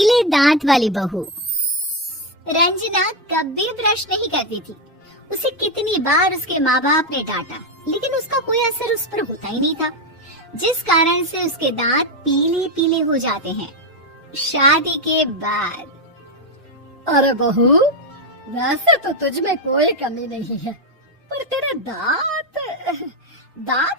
पीले दांत वाली बहू। रंजना कभी ब्रश नहीं करती थी। उसे कितनी बार उसके माँ बाप ने डांटा, लेकिन उसका कोई असर उस पर होता ही नहीं था, जिस कारण से उसके दांत पीले पीले हो जाते हैं शादी के बाद। अरे बहू, वैसे तो तुझ में कोई कमी नहीं है, पर तेरे दांत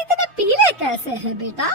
इतने पीले कैसे हैं बेटा?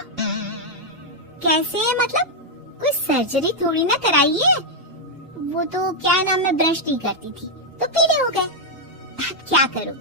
कैसे है मतलब? कोई सर्जरी थोड़ी ना कराई है। वो तो क्या नाम, मैं ब्रश नहीं करती थी तो पीले हो गए। अब क्या करूं?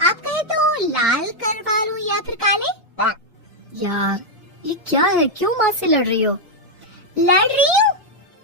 आप कहे तो लाल करवा लूं या फिर काले? यार ये क्या है, क्यों माँ से लड़ रही हो? लड़ रही हूँ?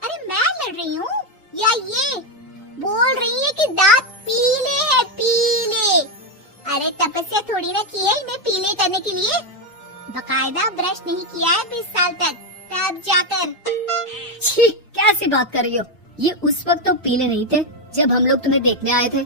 अरे मैं लड़ रही हूँ या ये बोल रही है कि दांत पीले है, पीले। अरे तपस्या थोड़ी ना की है इन्हें पीले करने के लिए। बकायदा ब्रश नहीं किया है 20 साल तक, तब जाकर। छी, कैसी बात कर रही हो? ये उस वक्त तो पीले नहीं थे जब हम लोग तुम्हें देखने आए थे।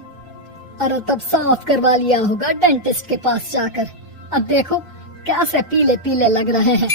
अरे तब साफ करवा लिया होगा डेंटिस्ट के पास जाकर। अब देखो कैसे पीले पीले लग रहे हैं।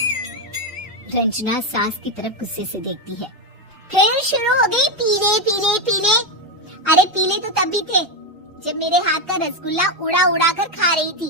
रंजना सास की तरफ गुस्से से देखती है। फिर शुरू हो गई पीले पीले पीले। अरे पीले तो तब भी थे जब मेरे हाथ का रसगुल्ला उड़ा उड़ा कर खा रही थी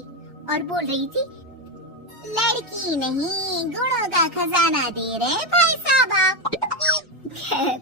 और बोल रही थी, लड़की नहीं गुणों का खजाना दे रहे भाई साहब आप। खैर,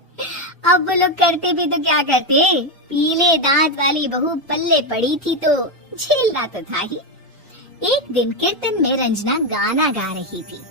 अब वो लोग करते भी तो क्या करते, पीले दांत वाली बहू पल्ले पड़ी थी तो झेलना तो था ही। एक दिन कीर्तन में रंजना गाना गा रही थी।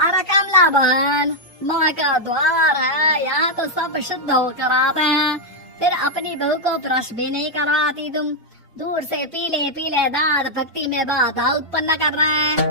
अरे कमला बहन, माँ का द्वार है, यहाँ तो सब शुद्ध होकर आते हैं, फिर अपनी बहू को ब्रश भी नहीं करवाती तुम। दूर से पीले पीले दांत भक्ति में बाधा उत्पन्न कर रहे हैं।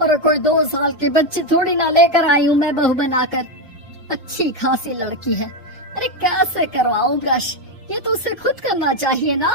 अरे कोई 2 साल की बच्ची थोड़ी ना लेकर आई हूँ मैं बहू बनाकर। अच्छी खासी लड़की है, अरे कैसे करवाऊं ब्रश? ये तो उसे खुद करना चाहिए ना।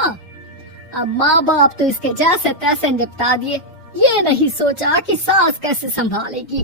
अब माँ बाप तो इसके जैसे तैसे निपटा दिए, ये नहीं सोचा कि सास कैसे संभालेगी।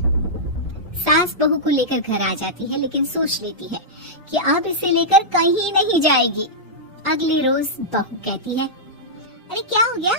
सास बहू को लेकर घर आ जाती है, लेकिन सोच लेती है कि अब इसे लेकर कहीं नहीं जाएगी। अगले रोज बहू कहती है, अरे क्या हो गया,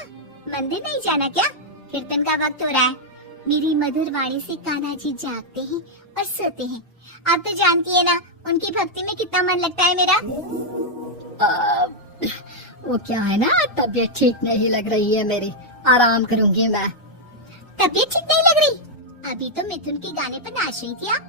मंदिर नहीं जाना क्या? कीर्तन का वक्त हो रहा है। मेरी मधुर वाणी से कान्हा जी जागते हैं और सोते हैं। आप तो जानती है ना उनकी भक्ति में कितना मन लगता है मेरा। वो क्या है ना, तबीयत ठीक नहीं लग रही है मेरी, आराम करूंगी मैं। तबीयत ठीक नहीं लग रही? अभी तो मिथुन के गाने पर नाच रही थी आप,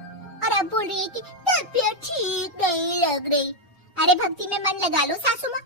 और अब बोल रही है कि तबीयत ठीक नहीं लग रही। अरे भक्ति में मन लगा लो सासू माँ,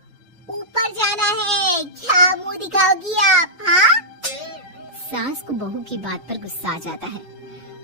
ऊपर जाना है, क्या मुंह दिखाओगी आप? हाँ? सास को बहू की बात पर गुस्सा आ जाता है।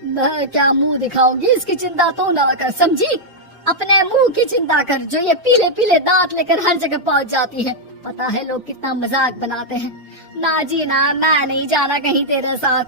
मैं क्या मुंह दिखाऊंगी, इसकी चिंता तो ना कर, समझी? अपने मुंह की चिंता कर, जो ये पीले पीले दांत लेकर हर जगह पहुंच जाती है। पता है लोग कितना मजाक बनाते हैं। ना जी ना, मैं नहीं जाना कहीं तेरे साथ।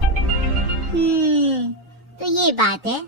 तो ये बात है,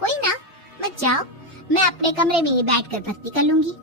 कोई ना, मत जाओ, मैं अपने कमरे में ही बैठकर भक्ति कर लूंगी।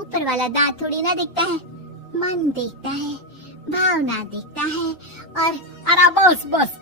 ऊपर वाला दांत थोड़ी ना देखता है, मन देखता है, भावना देखता है। और अरे बस बस,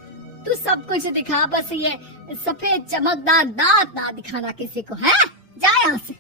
तू सब कुछ दिखा, बस ये सफेद चमकदार दांत ना दिखाना किसी को, है? जा यहाँ से।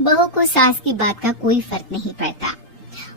बहू को सास की बात का कोई फर्क नहीं पड़ता,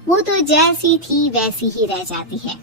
वो तो जैसी थी वैसी ही रह जाती है।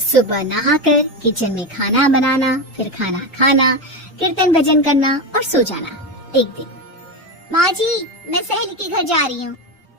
सुबह नहाकर किचन में खाना बनाना, फिर खाना खाना, कीर्तन भजन करना और सो जाना। एक दिन, माँ जी मैं सहेली के घर जा रही हूँ,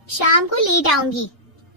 शाम को लेट आऊंगी।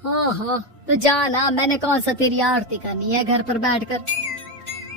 हाँ हाँ तो जाना, मैंने कौन सा तेरी आरती करनी है घर पर बैठकर।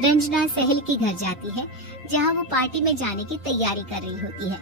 रंजना सहेली के घर जाती है, जहाँ वो पार्टी में जाने की तैयारी कर रही होती है।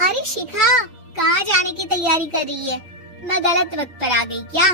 अरे शिखा, कहाँ जाने की तैयारी कर रही है? मैं गलत वक्त पर आ गई क्या?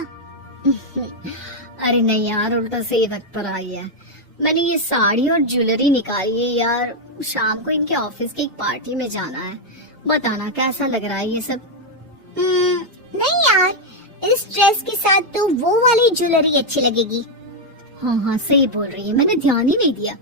अरे नहीं यार, उल्टा सही वक्त पर आई है। मैंने ये साड़ी और ज्वेलरी निकाली है यार, शाम को इनके ऑफिस की एक पार्टी में जाना है। बताना कैसा लग रहा है ये सब? नहीं यार, इस ड्रेस के साथ तो वो वाली ज्वेलरी अच्छी लगेगी। हाँ हाँ सही बोल रही है, मैंने ध्यान ही नहीं दिया।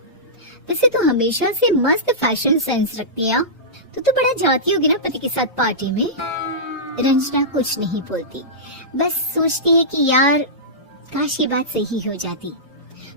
वैसे तो हमेशा से मस्त फैशन सेंस रखती है, तो बड़ा जाती होगी ना पति के साथ पार्टी में। रंजना कुछ नहीं बोलती, बस सोचती है कि यार काश ये बात सही हो जाती,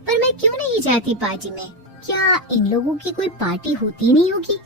पर मैं क्यों नहीं जाती पार्टी में? क्या इन लोगों की कोई पार्टी होती नहीं होगी?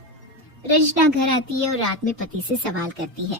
रंजना घर आती है और रात में पति से सवाल करती है,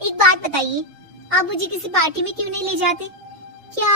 एक बात बताइए, आप मुझे किसी पार्टी में क्यों नहीं ले जाते? क्या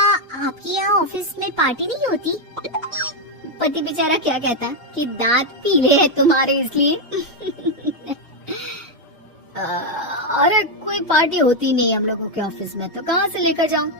आपके यहाँ ऑफिस में पार्टी नहीं होती? पति बेचारा क्या कहता कि दांत पीले हैं तुम्हारे इसलिए। अरे कोई पार्टी होती नहीं हम लोगों के ऑफिस में, तो कहाँ से लेकर जाऊं?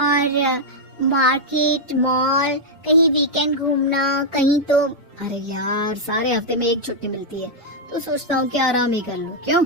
और मार्केट, मॉल, कहीं वीकेंड घूमना, कहीं तो। अरे यार, सारे हफ्ते में एक छुट्टी मिलती है, तो सोचता हूँ कि आराम ही कर लूं। क्यों?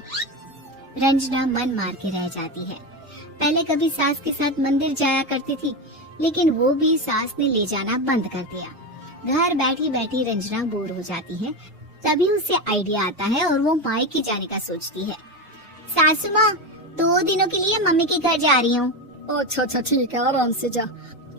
रंजना मन मार के रह जाती है। पहले कभी सास के साथ मंदिर जाया करती थी, लेकिन वो भी सास ने ले जाना बंद कर दिया। घर बैठी बैठी रंजना बोर हो जाती है। तभी उसे आइडिया आता है और वो मायके जाने का सोचती है। सासू माँ, 2 दिनों के लिए मम्मी के घर जा रही हूँ। अच्छा अच्छा, ठीक है, आराम से जा।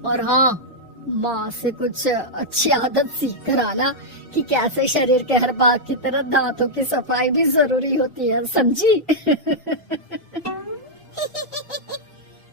और हाँ, माँ से कुछ अच्छी आदत सीख कर आना कि कैसे शरीर के हर भाग की तरह दांतों की सफाई भी जरूरी होती है, समझी?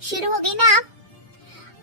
शुरू हो गई ना आप?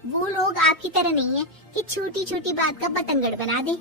वो लोग आपकी तरह नहीं है कि छोटी छोटी बात का बतंगड़ बना दे।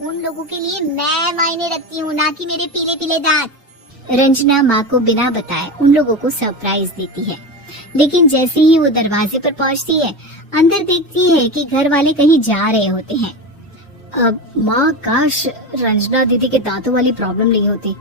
उन लोगों के लिए मैं मायने रखती हूँ, ना कि मेरे पीले पीले दांत। रंजना माँ को बिना बताए उन लोगों को सरप्राइज देती है, लेकिन जैसे ही वो दरवाजे पर पहुँचती है, अंदर देखती है कि घर वाले कहीं जा रहे होते हैं। अब माँ, काश रंजना दीदी के दांतों वाली प्रॉब्लम नहीं होती,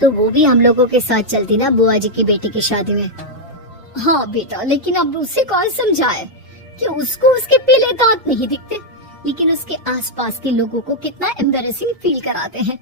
तो वो भी हम लोगों के साथ चलती ना बुआ जी की बेटी की शादी में। हाँ बेटा, लेकिन अब उसे कौन समझाए कि उसको उसके पीले दांत नहीं दिखते, लेकिन उसके आसपास के लोगों को कितना एम्बैरेसिंग फील कराते हैं।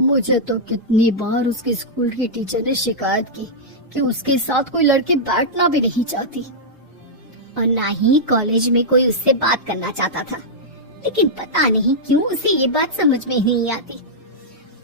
मुझे तो कितनी बार उसके स्कूल की टीचर ने शिकायत की कि उसके साथ कोई लड़की बैठना भी नहीं चाहती, और ना ही कॉलेज में कोई उससे बात करना चाहता था। लेकिन पता नहीं क्यों उसे ये बात समझ में ही नहीं आती।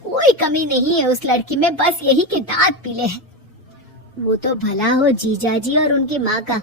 कोई कमी नहीं है उस लड़की में, बस यही कि दांत पीले हैं। वो तो भला हो जीजाजी और उनकी माँ का,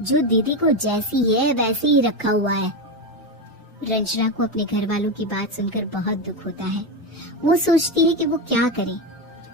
जो दीदी को जैसी है वैसे ही रखा हुआ है। रंजना को अपने घर वालों की बात सुनकर बहुत दुख होता है। वो सोचती है कि वो क्या करे,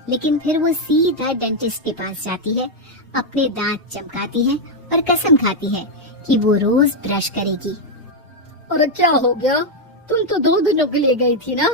लेकिन फिर वो सीधा डेंटिस्ट के पास जाती है, अपने दांत चमकाती है और कसम खाती है कि वो रोज ब्रश करेगी। और क्या हो गया? तुम तो 2 दिनों के लिए गई थी ना?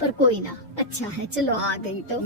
पर कोई ना, अच्छा है, चलो आ गई तो।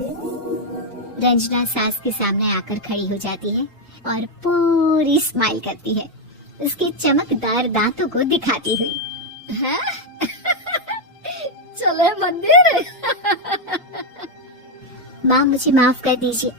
रंजना सास के सामने आकर खड़ी हो जाती है और पूरी स्माइल करती है, उसके चमकदार दांतों को दिखाती हुई। है? चले मंदिर? माँ, मुझे माफ कर दीजिए,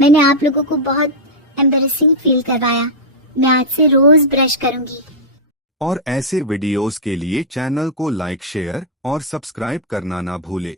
मैंने आप लोगों को बहुत एम्बैरेसिंग फील करवाया। मैं आज से रोज ब्रश करूंगी। और ऐसे वीडियोस के लिए चैनल को लाइक, शेयर और सब्सक्राइब करना ना भूले।